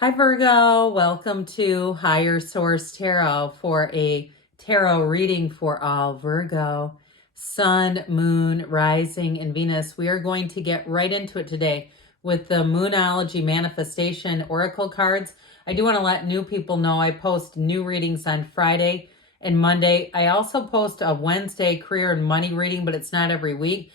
Hi Virgo, welcome to Higher Source Tarot for a tarot reading for all Virgo, Sun, Moon, Rising, and Venus. We are going to get right into it today with the Moonology Manifestation Oracle cards. I do want to let new people know I post new readings on Friday and Monday. I also post a Wednesday career and money reading, but it's not every week.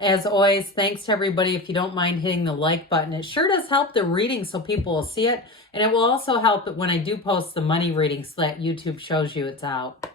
As always, thanks to everybody. If you don't mind hitting the like button, it sure does help the reading so people will see it. And it will also help when I do post the money reading so that YouTube shows you it's out.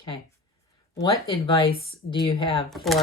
Okay. What advice do you have for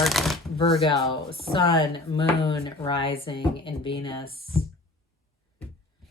Virgo, Sun, Moon, Rising, and Venus?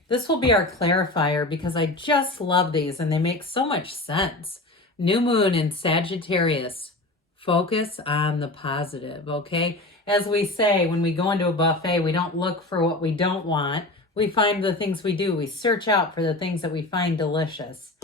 This will be our clarifier because I just love these and they make so much sense. New Moon in Sagittarius. Focus on the positive, okay? As we say, when we go into a buffet, we don't look for what we don't want. We find the things we do. We search out for the things that we find delicious.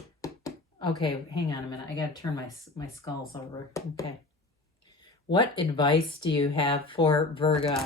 Okay, hang on a minute. I got to turn my skulls over. Okay. What advice do you have for Virgo,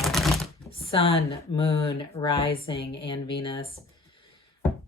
Sun, Moon, Rising, and Venus?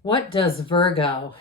What does Virgo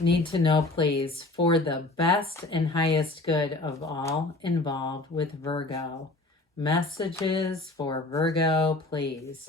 need to know, please, for the best and highest good of all involved with Virgo? Messages for Virgo, please.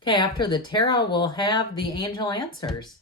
Okay, after the tarot, we'll have the angel answers.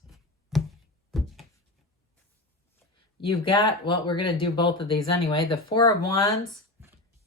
You've got, well, we're going to do both of these anyway, the Four of Wands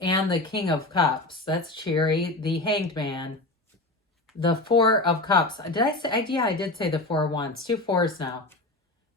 and the King of Cups. That's cheery. The Hanged Man. The Four of Cups. Did I say? Yeah, I did say the Four of Wands. 2 fours now.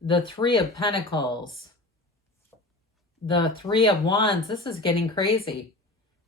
The Three of Pentacles. The Three of Wands. This is getting crazy.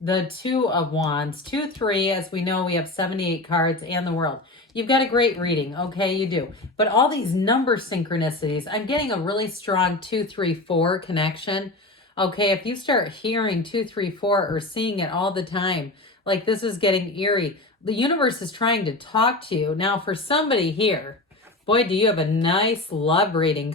The Two of Wands. 2, 3. As we know, we have 78 cards and the World. You've got a great reading. Okay, you do. But all these number synchronicities, I'm getting a really strong 2, 3, 4 connection. Okay, if you start hearing 2, 3, 4 or seeing it all the time, like this is getting eerie. The universe is trying to talk to you. Now, for somebody here, boy, do you have a nice love reading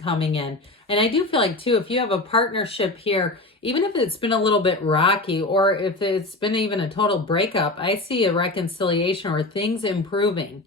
coming in. And I do feel like, too, if you have a partnership here, even if it's been a little bit rocky or if it's been even a total breakup, I see a reconciliation or things improving.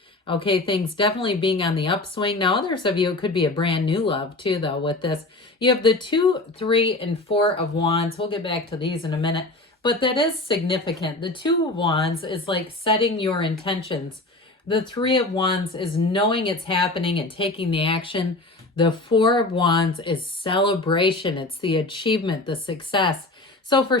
Okay, things definitely being on the upswing. Now, others of you, it could be a brand new love, too, though, with this. You have the 2, 3, and 4 of Wands. We'll get back to these in a minute. But that is significant. The 2 of Wands is like setting your intentions. The 3 of Wands is knowing it's happening and taking the action. The 4 of Wands is celebration. It's the achievement, the success. So for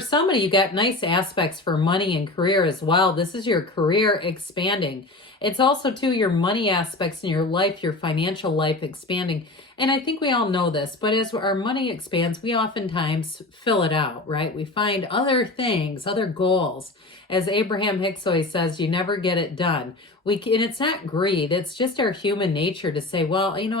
somebody, you got nice aspects for money and career as well. This is your career expanding. It's also, too, your money aspects in your life, your financial life expanding. And I think we all know this, but as our money expands, we oftentimes fill it out, right? We find other things, other goals. As Abraham Hicks always says, you never get it done. And it's not greed. It's just our human nature to say, well, you know,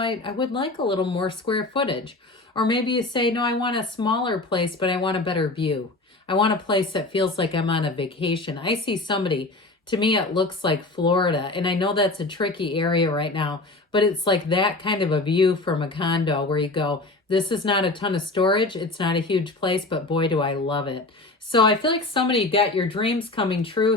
I would like a little more square footage. Or maybe you say, no, I want a smaller place, but I want a better view. I want a place that feels like I'm on a vacation. I see somebody, to me, it looks like Florida. And I know that's a tricky area right now, but it's like that kind of a view from a condo where you go, this is not a ton of storage. It's not a huge place, but boy, do I love it. So I feel like somebody got your dreams coming true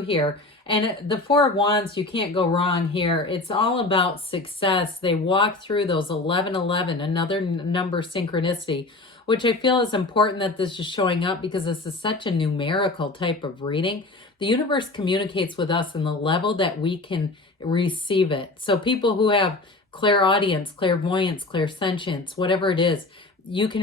here. And the 4 of Wands, you can't go wrong here. It's all about success. They walk through those 1111, another number synchronicity, which I feel is important that this is showing up because this is such a numerical type of reading. The universe communicates with us in the level that we can receive it. So people who have clairaudience, clairvoyance, clairsentience, whatever it is, you can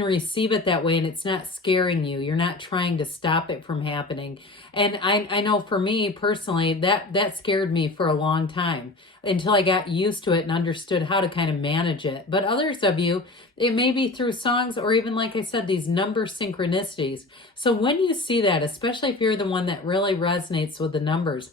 receive it that way and it's not scaring you. You're not trying to stop it from happening. And I know for me personally, that scared me for a long time until I got used to it and understood how to kind of manage it. But others of you, it may be through songs or even, like I said, these number synchronicities. So when you see that, especially if you're the one that really resonates with the numbers,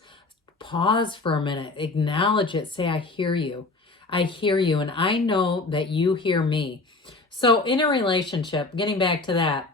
pause for a minute, acknowledge it, say, I hear you. I hear you, and I know that you hear me. So in a relationship, getting back to that,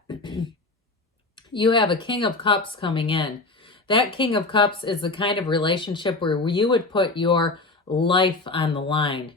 you have a King of Cups coming in. That King of Cups is the kind of relationship where you would put your life on the line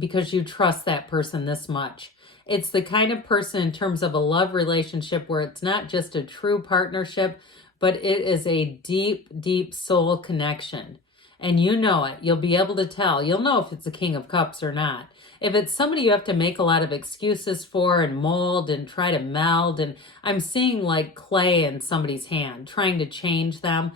because you trust that person this much. It's the kind of person in terms of a love relationship where it's not just a true partnership, but it is a deep, deep soul connection. and you know it. You'll be able to tell. You'll know if it's a King of Cups or not. If it's somebody you have to make a lot of excuses for and mold and try to meld, and I'm seeing like clay in somebody's hand, trying to change them,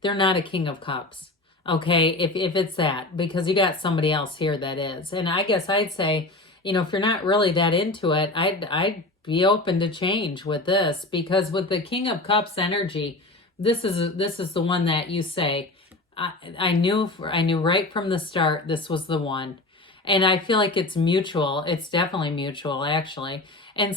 they're not a King of Cups. Okay, if it's that, because you got somebody else here that is. And I guess I'd say, if you're not really that into it, I'd be open to change with this, because with the King of Cups energy, this is the one that you say, I knew right from the start this was the one. And I feel like it's mutual. It's definitely mutual, actually. And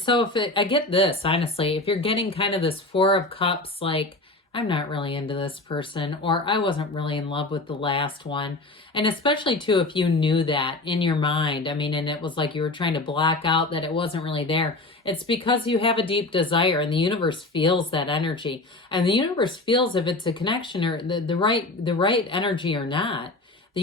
so I get this, honestly, if you're getting kind of this Four of Cups, like, I'm not really into this person, or I wasn't really in love with the last one. And especially, too, if you knew that in your mind, and it was like you were trying to block out that it wasn't really there. It's because you have a deep desire, and the universe feels that energy. And the universe feels if it's a connection or the right energy or not. The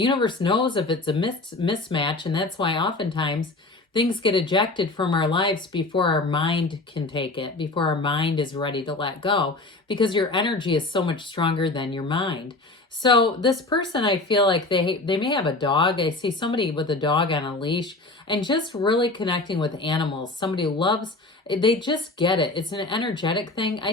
universe knows if it's a mismatch, and that's why oftentimes things get ejected from our lives before our mind can take it, before our mind is ready to let go, because your energy is so much stronger than your mind. So this person, I feel like they may have a dog. I see somebody with a dog on a leash and just really connecting with animals. Somebody loves, they just get it. It's an energetic thing. I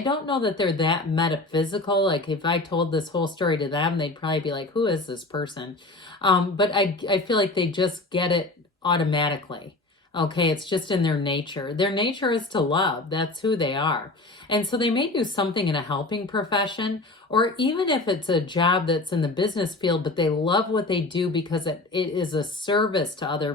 don't know that they're that metaphysical. Like if I told this whole story to them, they'd probably be like, who is this person? But I feel like they just get it automatically. Okay, it's just in their nature. Their nature is to love. That's who they are. And so they may do something in a helping profession, or even if it's a job that's in the business field, but they love what they do because it is a service to other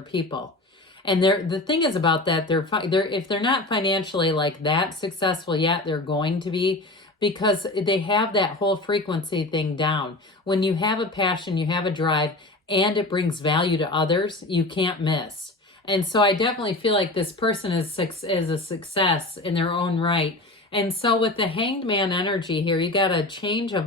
people. And the thing is about that, they're if they're not financially like that successful yet, they're going to be, because they have that whole frequency thing down. When you have a passion, you have a drive, and it brings value to others, you can't miss. And so I definitely feel like this person is a success in their own right. And so with the Hanged Man energy here, you got a change of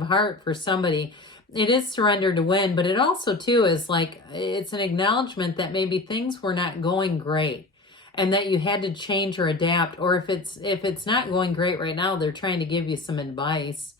heart for somebody. It is surrender to win, but it also too is like, it's an acknowledgement that maybe things were not going great and that you had to change or adapt. Or if it's not going great right now, they're trying to give you some advice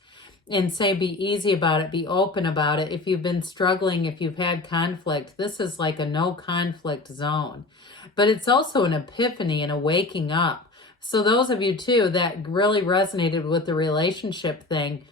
and say, be easy about it, be open about it. If you've been struggling, if you've had conflict, this is like a no conflict zone. But it's also an epiphany and a waking up. So those of you too that really resonated with the relationship thing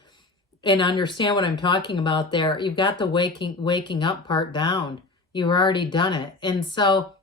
and understand what I'm talking about there, you've got the waking up part down. You've already done it. And so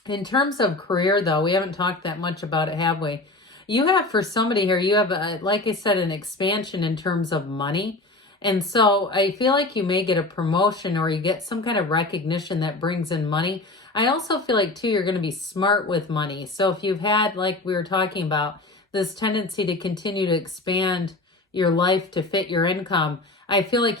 in terms of career though, we haven't talked that much about it, have we? You have, for somebody here, you have, like I said, an expansion in terms of money. And so I feel like you may get a promotion or you get some kind of recognition that brings in money. I also feel like, too, you're going to be smart with money. So if you've had, like we were talking about, this tendency to continue to expand your life to fit your income, I feel like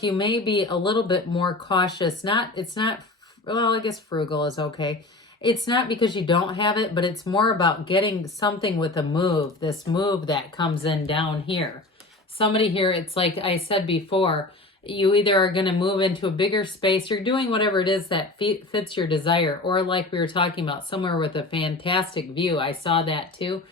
you may be a little bit more cautious. Well, I guess frugal is okay. It's not because you don't have it, but it's more about getting something with a move, this move that comes in down here. Somebody here, it's like I said before, you either are going to move into a bigger space, you're doing whatever it is that fits your desire, or like we were talking about, somewhere with a fantastic view. I saw that too.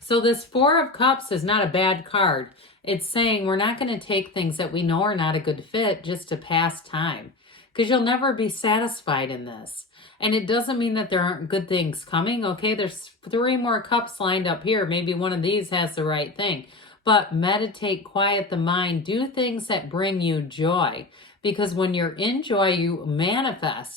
So this Four of Cups is not a bad card. It's saying we're not going to take things that we know are not a good fit just to pass time, because you'll never be satisfied in this. And it doesn't mean that there aren't good things coming. Okay, there's 3 more cups lined up here. Maybe one of these has the right thing. But meditate, quiet the mind, do things that bring you joy. Because when you're in joy, you manifest.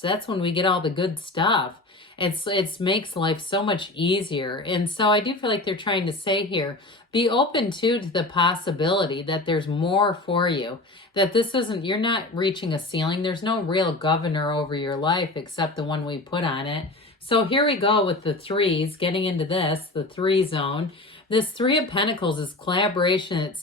That's when we get all the good stuff. It makes life so much easier. And so I do feel like they're trying to say here, be open to the possibility that there's more for you. That this isn't, you're not reaching a ceiling. There's no real governor over your life except the one we put on it. So here we go with the threes, getting into this, the 3 zone. This 3 of Pentacles is collaboration, it's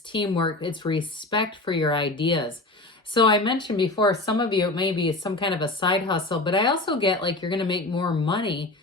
teamwork, it's respect for your ideas. So I mentioned before, some of you, it may be some kind of a side hustle, but I also get like you're going to make more money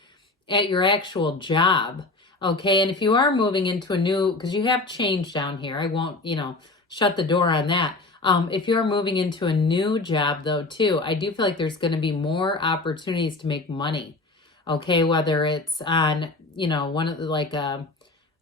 at your actual job. Okay, and if you are moving into a new, because you have change down here, I won't, shut the door on that. If you're moving into a new job though too, I do feel like there's going to be more opportunities to make money. Okay, whether it's on, one of the, like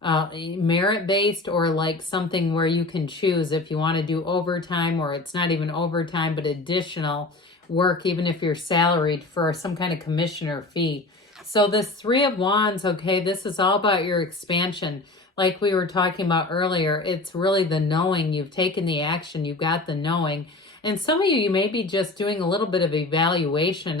merit-based, or like something where you can choose if you want to do overtime, or it's not even overtime but additional work, even if you're salaried, for some kind of commission or fee. So this Three of Wands, okay, this is all about your expansion. Like we were talking about earlier, it's really the knowing. You've taken the action, you've got the knowing. And some of you may be just doing a little bit of evaluation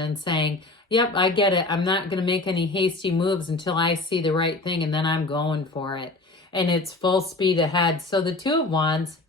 and saying, yep, I get it. I'm not going to make any hasty moves until I see the right thing, and then I'm going for it. And it's full speed ahead. So the Two of Wands,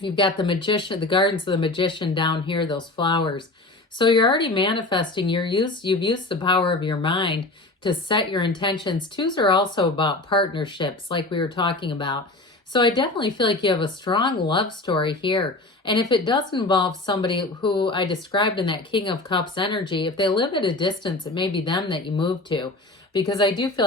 you've got the Magician, the Gardens of the Magician down here, those flowers. So you're already manifesting. You've used the power of your mind to set your intentions. Twos are also about partnerships, like we were talking about. So I definitely feel like you have a strong love story here. And if it does involve somebody who I described in that King of Cups energy, if they live at a distance, it may be them that you move to. Because I do feel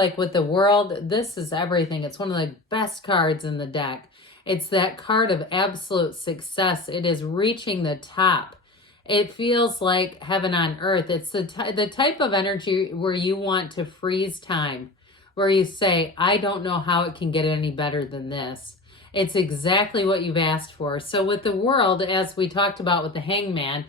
like with the World, this is everything. It's one of the best cards in the deck. It's that card of absolute success. It is reaching the top. It feels like heaven on earth. It's the type of energy where you want to freeze time, where you say, I don't know how it can get any better than this. It's exactly what you've asked for. So with the World, as we talked about with the Hangman,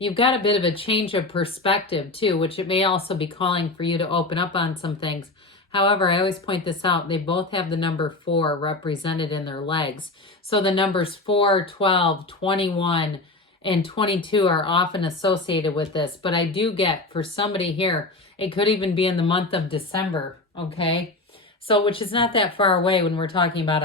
you've got a bit of a change of perspective too, which it may also be calling for you to open up on some things. However, I always point this out, they both have the number 4 represented in their legs. So the numbers 4, 12, 21, and 22 are often associated with this. But I do get, for somebody here, it could even be in the month of December, okay? So, which is not that far away when we're talking about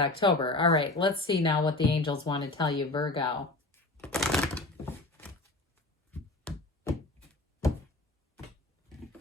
October. All right, let's see now what the angels want to tell you, Virgo.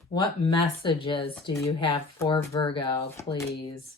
What messages do you have for Virgo, please?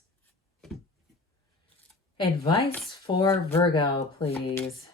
Advice for Virgo, please.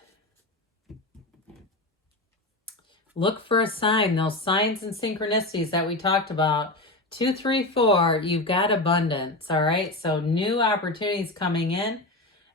Look for a sign, those signs and synchronicities that we talked about. 2, 3, 4, you've got abundance, all right? So new opportunities coming in,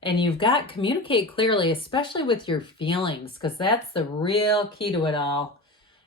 and you've got communicate clearly, especially with your feelings, because that's the real key to it all.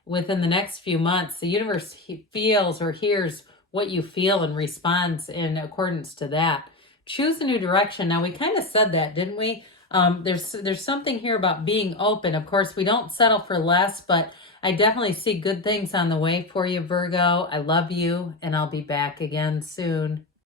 Within the next few months, the universe feels or hears what you feel and responds in accordance to that. Choose a new direction. Now, we kind of said that, didn't we? There's something here about being open. Of course, we don't settle for less, but I definitely see good things on the way for you, Virgo. I love you, and I'll be back again soon.